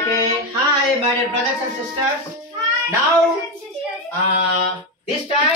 Okay. Hi, my dear brothers and sisters. Now, this time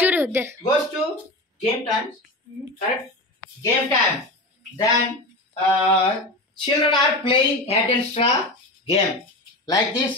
goes to game time. Correct? Game time. Then, children are playing head and straw game. Like this.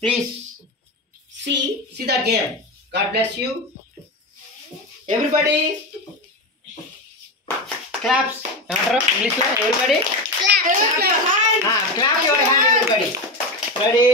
Please see the game. God bless you. Everybody claps. English la everybody clap your hand everybody. Ready?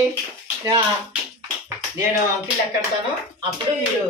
నేను uncle ఎక్కడతాను అప్పుడు మీరు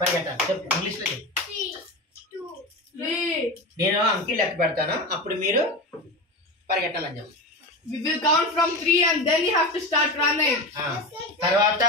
పరిగెట్టాలి. చెప్పు English లో చెప్పు. నేను uncle లెక్క పెడతాను అప్పుడు మీరు పరిగెట్టాలని చెప్పు. We will count from 3 and then you have to start running. తర్వాత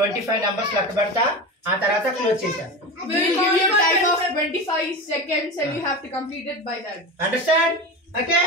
25 numbers లెక్క పెడతా ఆ తర్వాత క్లోజ్ చేశాను. We will give you a time of 25 seconds and you have to complete it by that. Understand? Okay?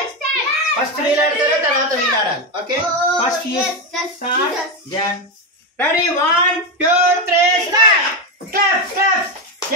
First wheel ఆడతారు తర్వాత wheel ఆడాలి. Okay? First you start. Then ready? 1, 2, 3 start. Clap.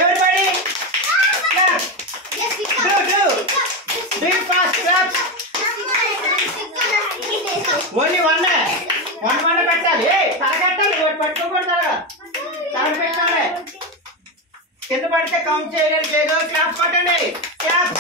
Everybody clap. Do it fast. Clap. Only one పెట్టాలి. తరగట్టాలి. పట్టుకోకూడదు. తరగ పెట్టాలి. కింద పడితే count చేయలేదు. Clap కొట్టండి. Clap.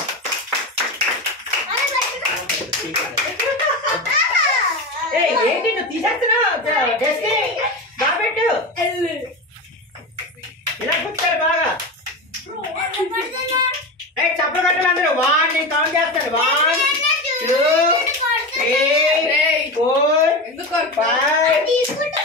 ఏంటి నువ్వు తీసేస్తున్నావు? పెట్టు ఇలా కూర్చారు బాగా. చప్పలు కట్టాలి అందరూ. 1 నేను కౌంట్ చేస్తాను. 1, 2, 3, 4, 5,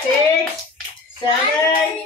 6, 7,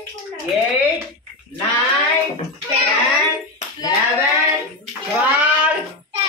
8, 9, 10, 11, 12,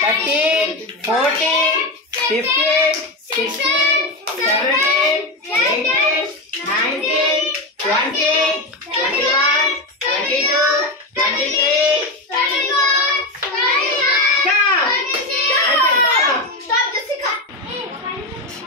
13, 14, 15, 16, 17, 18, 19, 20, 21, 22, 23, 24,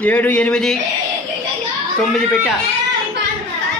7, 8, 9 పెట్టా.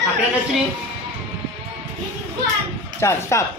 అక్కడ వచ్చినాయి. చాలు స్టాప్.